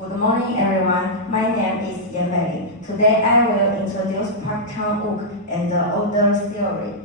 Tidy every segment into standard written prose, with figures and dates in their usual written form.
Good morning, everyone. My name is Yan Mei. Today I will introduce Park Chan-wook and the Older Theory.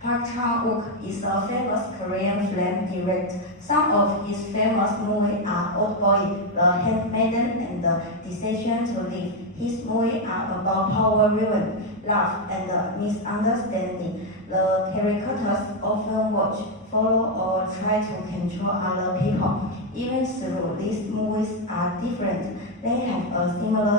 Park Chan-wook is a famous Korean film director. Some of his famous movies are Old Boy, The Handmaiden, and The Decision to Live. His movies are about power-driven, love, and misunderstanding. The characters often watch, follow, or try to control other people. Even though these movies are different, they have a similar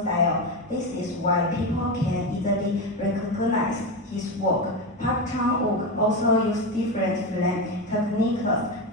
style. This is why people can easily recognize his work. Park Chan-wook also used different film techniques.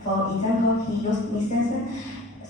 For example, he used mise-en-scène,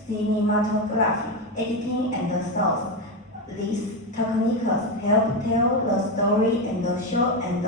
cinematography, editing, and sound. These techniques help tell the story and show and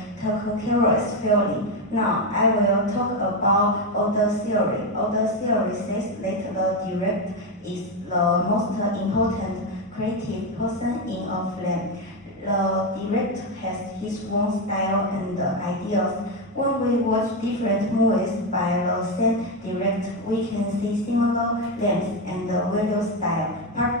characters' feeling. Now, I will talk about Older Theory. Older Theory says that the director is the most important creative person in a film. The director has his own style and ideas. When we watch different movies by the same director, we can see similar themes and value style. Park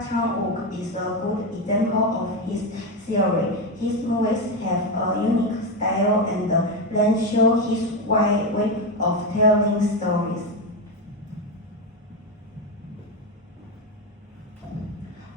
Chan-wook is a good example of his theory. His movies have a unique style and then show his wide way of telling stories.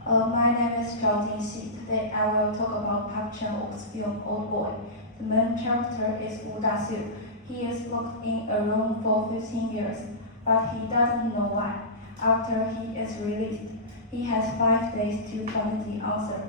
My name is Zhao Jingxi. Today I will talk about Park Chan-wook's film Old Boy. The main character is Woo Da-soo. He is locked in a room for 15 years, but he doesn't know why. After he is released, he has 5 days to find the answer.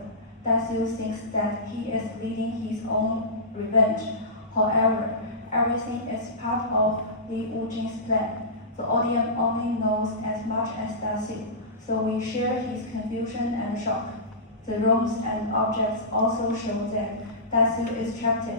Da-soo thinks that he is leading his own revenge. However, everything is part of Lee Woo-jing's plan. The audience only knows as much as Da-soo, so we share his confusion and shock. The rooms and objects also show that Da-soo is trapped.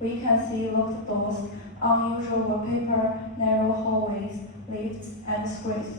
We can see locked doors, unusual wallpaper, narrow hallways, lifts, and screens.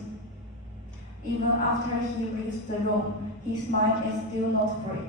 Even after he leaves the room, his mind is still not free.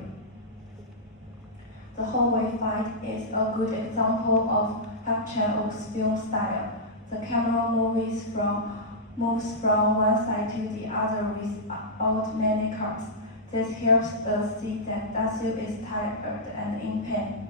The hallway fight is a good example of Park Chan-wook's film style. The camera moves from one side to the other without many cuts. This helps us see that Da-soo is tired and in pain.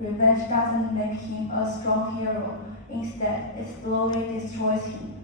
Revenge doesn't make him a strong hero. Instead, it slowly destroys him.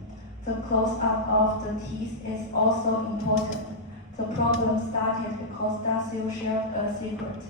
The close-up of the teeth is also important. The problem started because Da-soo shared a secret,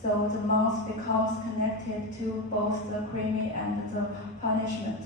so the monster becomes connected to both the crime and the punishment.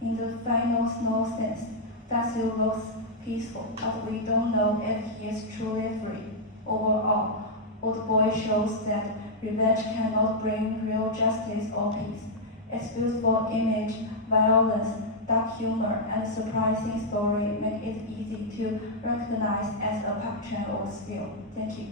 In the final snow sense, Da-soo looks peaceful, but we don't know if he is truly free. Overall, Old Boy shows that revenge cannot bring real justice or peace. Its beautiful image, violence, dark humor, and surprising story make it easy to recognize as a Park Chan-wook's film. Thank you.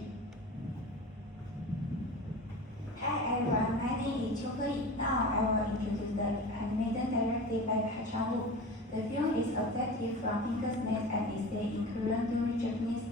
Hi everyone, my name is Qiu He. Now I will introduce the animation directed by Park Chan-wook. The film is adapted from Pinker's Net and is set in Korean during Japanese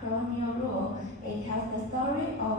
colonial rule. It tells the story of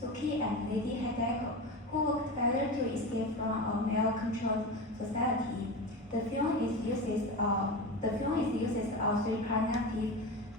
Suki and Lady Hideko, who work together to escape from a male-controlled society. The film uses a three-part narrative.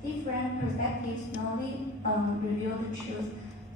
Different perspectives slowly reveal the truth,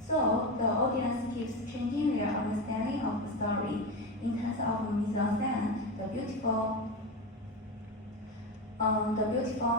so the audience keeps changing their understanding of the story. In terms of mise-en-scène, the beautiful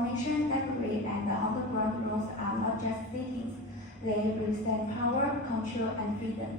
mansion, library, and the underground rooms are not just settings. They represent power, control, and freedom.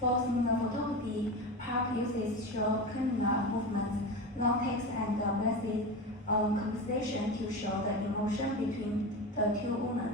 For cinematography, Park uses short camera movements, long takes, and blended composition to show the emotion between the two women.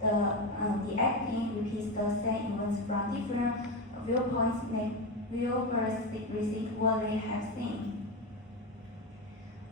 The acting repeats the same events from different viewpoints, make viewers receive what they have seen.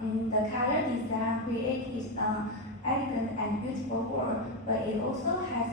The color design creates an elegant and beautiful world, but it also has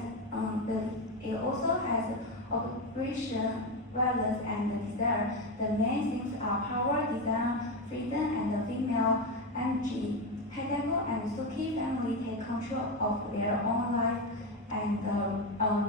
aggression, violence, and desire. The main themes are power, desire, freedom, and the female energy. Hideko and Suki family take control of their own life and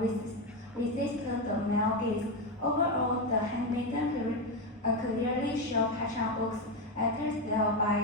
resist the male gaze. Overall, the Handmaiden clearly show Park Chan-wook's actor style by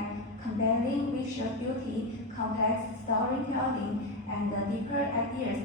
combining visual beauty, complex storytelling, and deeper ideas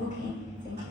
looking. Thank you.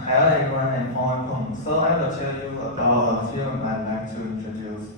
Hello everyone, I'm Paul Kong. So I will tell you about a film I'd like to introduce.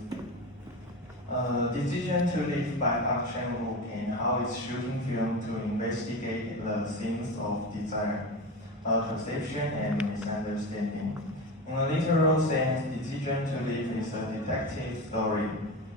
Decision to Live by Park Chan-wook and how its shooting film to investigate the themes of desire, perception, and misunderstanding. In a literal sense, Decision to Live is a detective story.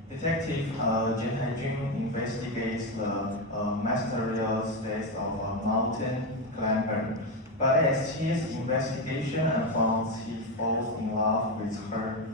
Detective Jin Hae-jun investigates the mysterious state of a mountain climber. But as his investigation unfolds, he falls in love with her,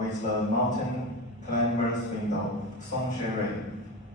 with the mountain climber's window, Song Sherry.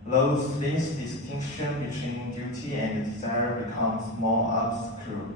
Thus, this distinction between duty and desire becomes more obscure.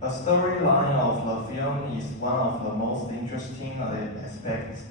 The storyline of the film is one of the most interesting aspects.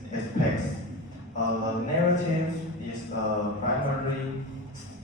The narrative is primarily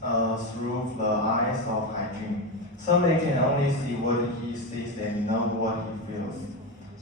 through the eyes of Hae-jun, so they can only see what he sees and know what he feels.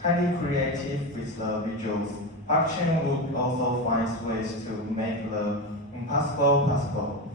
Highly creative with the visuals, Park Chan-wook also finds ways to make the impossible possible.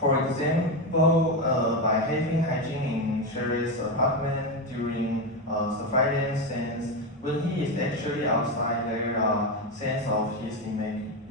For example, by having Hae-jun in Sherry's apartment during surveillance scenes, when he is actually outside, there are scenes of his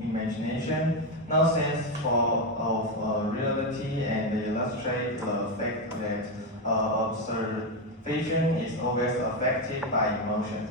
imagination, no sense of reality, and they illustrate the fact that observation is always affected by emotion.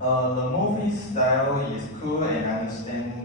The movie style is cool and understated.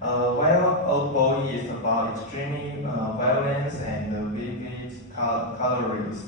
While Old Boy is about extreme violence and vivid colors,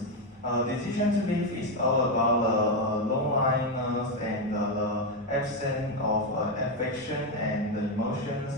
Decision to Live is all about the loneliness and the absence of affection and emotions,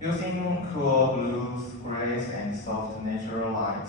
using cool blues, grays, and soft natural light.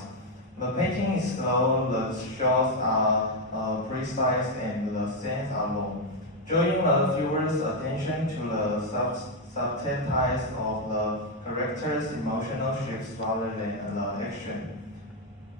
The painting is slow, the shots are precise, and the scenes are long, drawing the viewer's attention to the subtleties of the characters' emotional shifts rather than the action.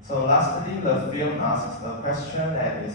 So lastly, the film asks a question that is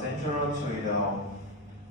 central to it all.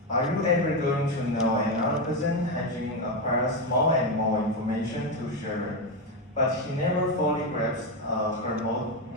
Are you ever going to know another person having acquired more and more information to share, but he never fully grasps her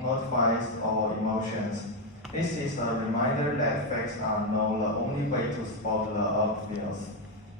motives or emotions? This is a reminder that facts are not the only way to spot the obvious.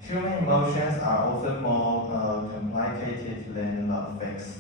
Human emotions are often more complicated than the facts.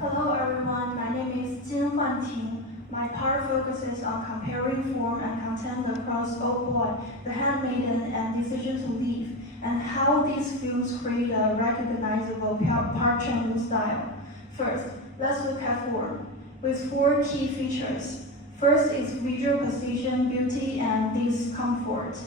Hello everyone, my name is Jin Huanting. My part focuses on comparing form and content across Old Boy, The Handmaiden, and Decision to Leave, and how these films create a recognizable Park Chan-wook style. First, let's look at form, with 4 key features. First is visual precision, beauty, and discomfort.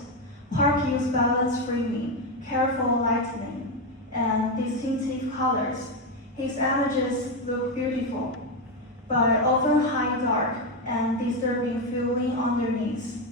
Park uses balance framing, careful lighting, and distinctive colors. His images look beautiful, but often hide dark and disturbing feeling underneath.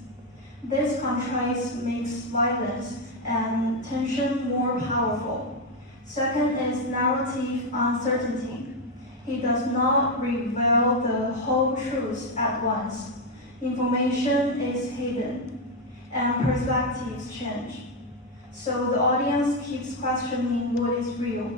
This contrast makes violence and tension more powerful. Second is narrative uncertainty. He does not reveal the whole truth at once. Information is hidden, and perspectives change. So the audience keeps questioning what is real.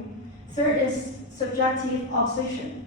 Third is subjective obsession.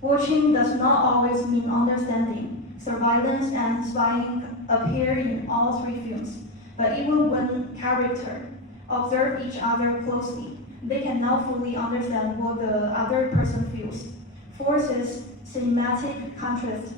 Watching does not always mean understanding. Surveillance and spying appear in all 3 films, but even when characters observe each other closely, they cannot fully understand what the other person feels. Fourth is cinematic contrast.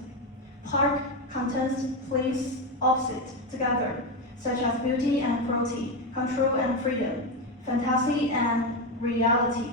Park contents place opposite together, such as beauty and cruelty, control and freedom, fantasy and reality.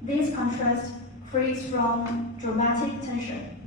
These contrasts create from dramatic tension.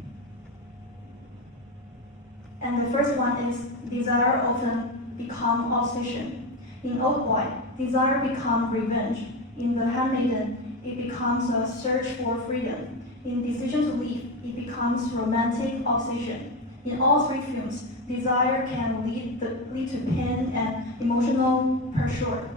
And the first one is desire often become obsession. In Old Boy, desire becomes revenge. In The Handmaiden, it becomes a search for freedom. In Decision to Leave, it becomes romantic obsession. In all 3 films, desire can lead to pain and emotional pursuit.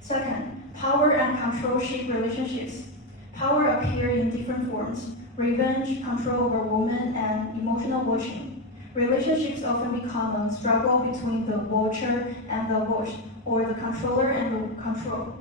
Second, power and control shape relationships. Power appears in different forms: revenge, control over women, and emotional watching. Relationships often become a struggle between the watcher and the watched, or the controller and the controlled.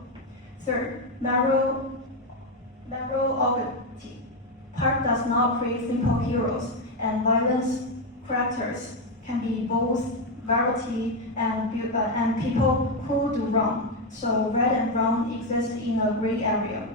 Third, meritocracy. Park does not create simple heroes, and violence characters can be both variety and people who do wrong. So red and brown exist in a gray area.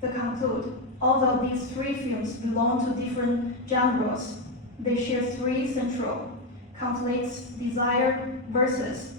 To conclude, although these three films belong to different genres, they share three central conflicts: desire versus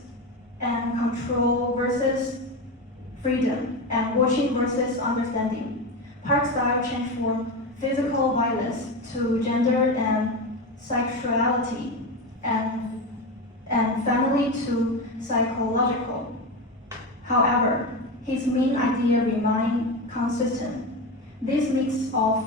and control versus freedom, and watching versus understanding. Park style change from physical violence to gender and sexuality, and finally to psychological. However, his main idea remains consistent. This mix of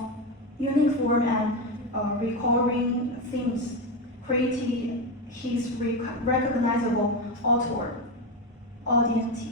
uniform and recurring themes created his recognizable audience.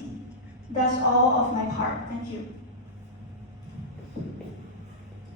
That's all of my part. Thank you.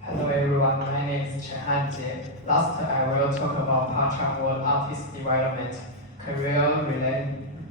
Hello everyone, my name is Chen Hanjie. Last, I will talk about Park Chan-wook artist development, career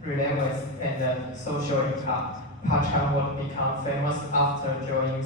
relevance, and social impact. Park Chan-wook became famous after joining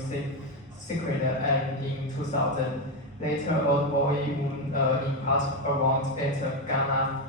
Secret and in 2000. Later, Old Boy won in part award at Ghana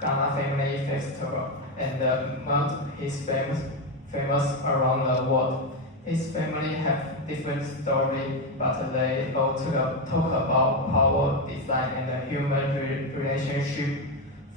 Family Festival and made his famous around the world. His family have different stories, but they all talk about power, design, and human relationship.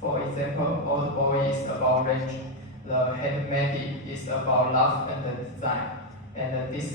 For example, Old Boy is about rage, The Handmaid is about love and design, and this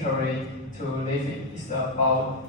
story to live is about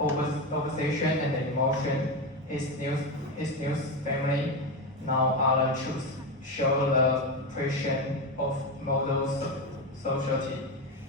obsession and emotion. His new family now are the truth, show the pressure of model society.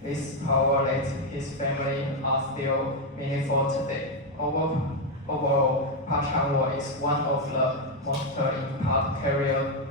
This power that his family are still meaningful today. Overall, Park Chan-wook is one of the most important career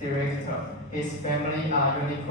director. His family are unique,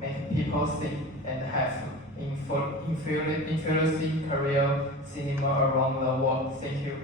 make people think, and have influencing career cinema around the world. Thank you.